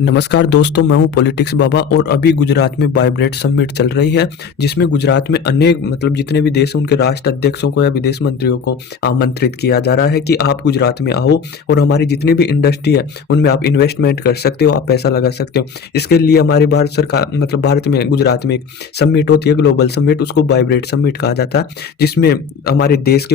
नमस्कार दोस्तों, मैं हूं पॉलिटिक्स बाबा और अभी गुजरात में वाइब्रेट समिट चल रही है, जिसमें गुजरात में अनेक जितने भी देश हैं उनके राष्ट्र अध्यक्षों को या विदेश मंत्रियों को आमंत्रित किया जा रहा है कि आप गुजरात में आओ और हमारी जितनी भी इंडस्ट्री है उनमें आप इन्वेस्टमेंट कर सकते हो, आप पैसा लगा सकते हो। इसके लिए हमारी भारत सरकार भारत में गुजरात में एक समिट होती है, ग्लोबल समिट, उसको वाइब्रेट समिट कहा जाता है, जिसमें हमारे देश के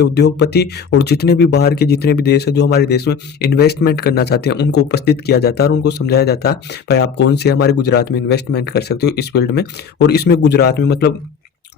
उद्योगपति और जितने भी बाहर के जितने भी देश है जो हमारे देश में इन्वेस्टमेंट करना चाहते हैं उनको उपस्थित किया जाता है और उनको समझाया जाता है भाई आप कौन से हमारे गुजरात में इन्वेस्टमेंट कर सकते हो इस फील्ड में। और इसमें गुजरात में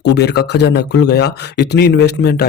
कुबेर का खजाना खुल गया, इतनी इन्वेस्टमेंट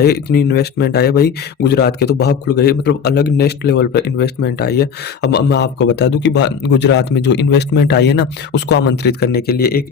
आए भाई, गुजरात के तो भाग खुल गए, अलग नेक्स्ट लेवल पर इन्वेस्टमेंट आई है। अब मैं आपको बता दूं कि गुजरात में जो इन्वेस्टमेंट आई है ना, उसको आमंत्रित करने के लिए एक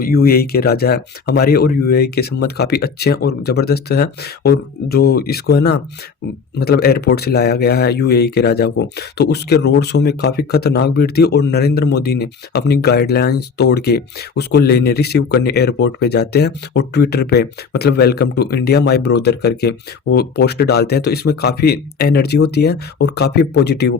यूएई के राजा है हमारे, और यूएई के संबंध काफ़ी अच्छे हैं और ज़बरदस्त है। और जो इसको है ना एयरपोर्ट से लाया गया है यूएई के राजा को, तो उसके रोड शो में काफ़ी खतरनाक भीड़ थी और नरेंद्र मोदी ने अपनी गाइडलाइंस तोड़ के उसको लेने रिसीव करने एयरपोर्ट पे जाते हैं और ट्विटर पे welcome to India my brother करके वो पोस्ट डालते हैं। तो इसमें काफ़ी एनर्जी होती है और काफ़ी पॉजिटिव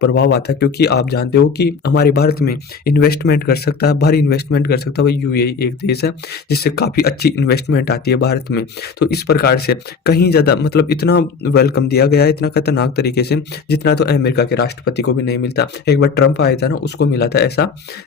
प्रभाव आता है, क्योंकि आप जानते हो कि हमारे भारत में इन्वेस्टमेंट कर सकता है, भारी इन्वेस्टमेंट कर सकता है भाई यूएई एक देश है जिससे काफ़ी अच्छी इन्वेस्टमेंट आती है भारत में। तो इस प्रकार से कहीं ज़्यादा इतना वेलकम दिया गया है, इतना खतरनाक तरीके से, जितना तो अमेरिका के राष्ट्रपति को भी नहीं मिलता। एक बार ट्रम्प आया था ना, उसको मिला था ऐसा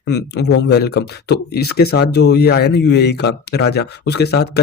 वार्म वेलकम। तो इसके साथ जो ये आया ना यूएई का राजा, उसके साथ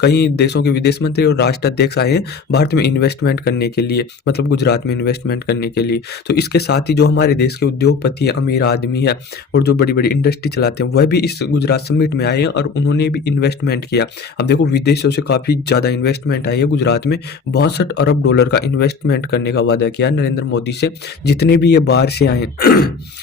कई देशों के विदेश मंत्री और राष्ट्र अध्यक्ष आए हैं भारत में इन्वेस्टमेंट करने के लिए, गुजरात में इन्वेस्टमेंट करने के लिए। तो इसके साथ ही जो हमारे देश के उद्योगपति है, अमीर आदमी है और जो बड़ी बड़ी इंडस्ट्री चलाते हैं, वह भी इस गुजरात समिट में आए हैं और उन्होंने भी इन्वेस्टमेंट किया। अब देखो, विदेशों से काफ़ी ज़्यादा इन्वेस्टमेंट आई है गुजरात में, 62 अरब डॉलर का इन्वेस्टमेंट करने का वादा किया नरेंद्र मोदी से। जितने भी ये बाहर से आए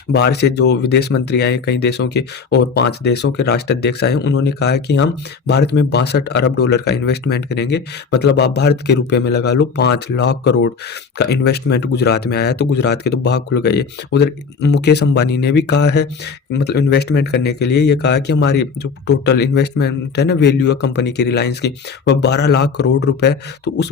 बाहर से जो विदेश मंत्री आए कई देशों के और 5 देशों के राष्ट्र अध्यक्ष आए, उन्होंने कहा है कि हम भारत में 62 अरब डॉलर का इन्वेस्टमेंट करेंगे। आप भारत के रुपए में लगा लो 5 लाख करोड़ का इन्वेस्टमेंट गुजरात में आया, तो गुजरात के तो भाग खुल गए। उधर मुकेश अंबानी ने भी कहा है, इन्वेस्टमेंट करने के लिए ये कहा है कि हमारी जो टोटल इन्वेस्टमेंट है ना, वैल्यू है कंपनी की, रिलायंस की, वह 12 लाख करोड़ रुपए। तो उस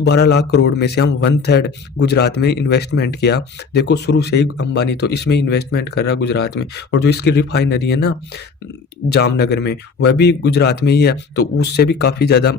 12 लाख करोड़ में से हम 1/3 गुजरात में इन्वेस्टमेंट किया। देखो, शुरू से ही अंबानी तो इसमें इन्वेस्टमेंट कर रहा है गुजरात में। और जो इसकी रिफाइनरी है ना जामनगर में, वह भी गुजरात में ही है, तो उससे भी काफ़ी ज़्यादा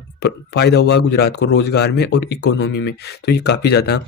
फायदा हुआ गुजरात को रोजगार में और इकोनॉमी में। तो ये काफ़ी ज़्यादा।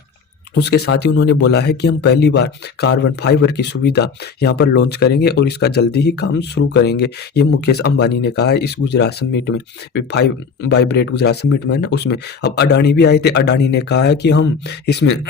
उसके साथ ही उन्होंने बोला है कि हम पहली बार कार्बन फाइबर की सुविधा यहाँ पर लॉन्च करेंगे और इसका जल्दी ही काम शुरू करेंगे। ये मुकेश अंबानी ने कहा है इस गुजरात समिट में, फाइव वाइब्रेट गुजरात समिट में ना, उसमें। अब अडानी भी आए थे, अडानी ने कहा है कि हम इसमें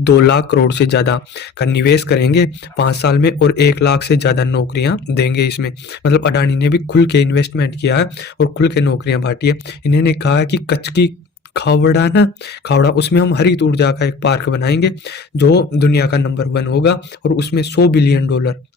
2 लाख करोड़ से ज़्यादा का निवेश करेंगे 5 साल में और 1 लाख से ज़्यादा नौकरियां देंगे इसमें। अडानी ने भी खुल के इन्वेस्टमेंट किया है और खुल के नौकरियां बांटी है। इन्होंने कहा है कि कच्छ की खावड़ा ना, खावड़ा, उसमें हम हरित ऊर्जा का एक पार्क बनाएंगे जो दुनिया का नंबर 1 होगा और उसमें $100 बिलियन,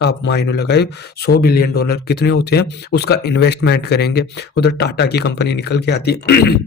आप मायने लगाए $100 बिलियन कितने होते हैं, उसका इन्वेस्टमेंट करेंगे। उधर टाटा की कंपनी निकल के आती है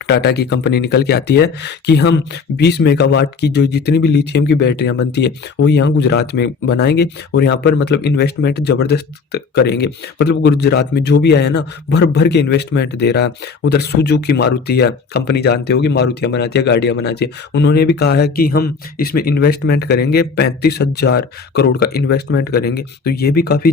टाटा की कंपनी निकल के आती है कि हम 20 मेगावाट की जो जितनी भी लिथियम की बैटरियां बनती है वो यहाँ गुजरात में बनाएंगे और यहाँ पर इन्वेस्टमेंट ज़बरदस्त करेंगे। गुजरात में जो भी आया ना, भर भर के इन्वेस्टमेंट दे रहा है। उधर सुजुकी मारुति है कंपनी, जानते हो कि मारुतियाँ बनाती है, गाड़ियाँ बनाती है, उन्होंने भी कहा है कि हम इसमें इन्वेस्टमेंट करेंगे, 35,000 करोड़ का इन्वेस्टमेंट करेंगे। तो ये भी काफ़ी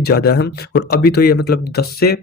ज़्यादा है। और अभी तो ये 10 से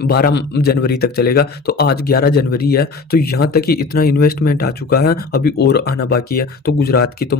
12 जनवरी तक चलेगा, तो आज 11 जनवरी है, तो यहाँ तक ही इतना इन्वेस्टमेंट आ चुका है, अभी और आना बाकी है। तो गुजरात की तो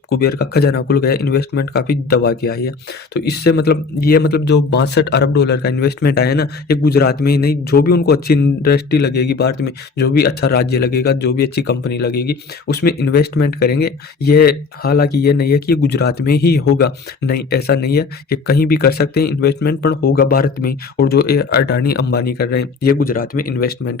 कुबेर का खजाना खुल गया, इन्वेस्टमेंट काफ़ी दबा के आई है। तो इससे ये जो 62 अरब डॉलर का इन्वेस्टमेंट आया ना, ये गुजरात में ही नहीं, जो भी उनको अच्छी इंडस्ट्री लगेगी भारत में, जो भी अच्छा राज्य लगेगा, जो भी अच्छी कंपनी लगेगी, उसमें इन्वेस्टमेंट करेंगे। ये हालांकि ये नहीं है कि ये गुजरात में ही होगा, नहीं, ऐसा नहीं है, ये कहीं भी कर सकते हैं इन्वेस्टमेंट, पर होगा भारत में ही। और जो ये अडानी अंबानी कर रहे हैं, ये गुजरात में इन्वेस्टमेंट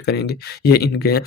करेंगे, ये इनके हैं।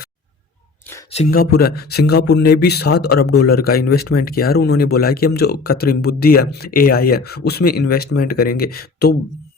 सिंगापुर है, सिंगापुर ने भी 7 अरब डॉलर का इन्वेस्टमेंट किया है और उन्होंने बोला है कि हम जो कृत्रिम बुद्धि है, एआई है, उसमें इन्वेस्टमेंट करेंगे। तो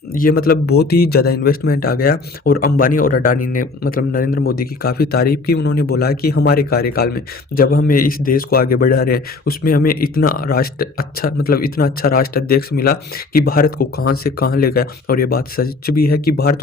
ये मतलब बहुत ही ज़्यादा इन्वेस्टमेंट आ गया और अंबानी और अडानी ने मतलब नरेंद्र मोदी की काफ़ी तारीफ़ की। उन्होंने बोला कि हमारे कार्यकाल में जब हम इस देश को आगे बढ़ा रहे हैं, उसमें हमें इतना राष्ट्र अच्छा मतलब इतना अच्छा राष्ट्राध्यक्ष मिला कि भारत को कहाँ से कहाँ ले गया। और ये बात सच भी है कि भारत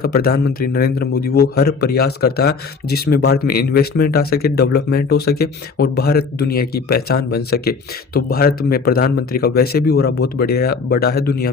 का प्रधानमंत्री नरेंद्र मोदी वो हर प्रयास करता है जिसमें भारत में इन्वेस्टमेंट आ सके, डेवलपमेंट हो सके और भारत दुनिया की पहचान बन सके। तो भारत में प्रधानमंत्री का वैसे भी ऑरा बहुत बढ़िया बड़ा है दुनिया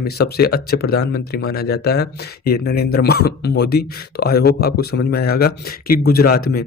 में सबसे अच्छे प्रधानमंत्री माना जाता है ये नरेंद्र मोदी। तो आई होप आपको समझ में आएगा कि गुजरात में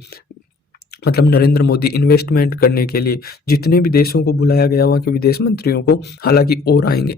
मतलब नरेंद्र मोदी इन्वेस्टमेंट करने के लिए जितने भी देशों को बुलाया गया वहाँ के विदेश मंत्रियों को, हालांकि और आएंगे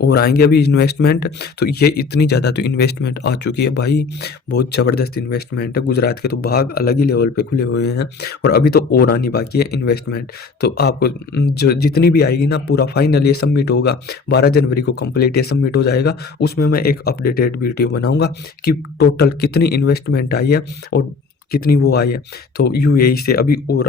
और आएंगे अभी इन्वेस्टमेंट। तो ये इतनी ज़्यादा तो इन्वेस्टमेंट आ चुकी है भाई, बहुत ज़बरदस्त इन्वेस्टमेंट है। गुजरात के तो भाग अलग ही लेवल पे खुले हुए हैं और अभी तो और आनी बाकी है इन्वेस्टमेंट। तो आपको जो जितनी भी आएगी ना पूरा फाइनल ये सबमिट होगा 12 जनवरी को कंप्लीट ये सबमिट हो जाएगा। उसमें मैं एक अपडेटेड वीडियो बनाऊंगा कि टोटल कितनी इन्वेस्टमेंट आई है और कितनी वो आई है। तो यूएई से अभी और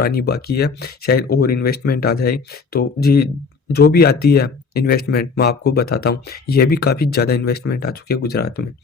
आनी बाकी है, शायद और इन्वेस्टमेंट आ जाए। तो जी जो भी आती है इन्वेस्टमेंट मैं आपको बताता हूँ। ये भी काफ़ी ज़्यादा इन्वेस्टमेंट आ चुकी है गुजरात में।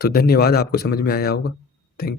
तो धन्यवाद, आपको समझ में आया होगा। थैंक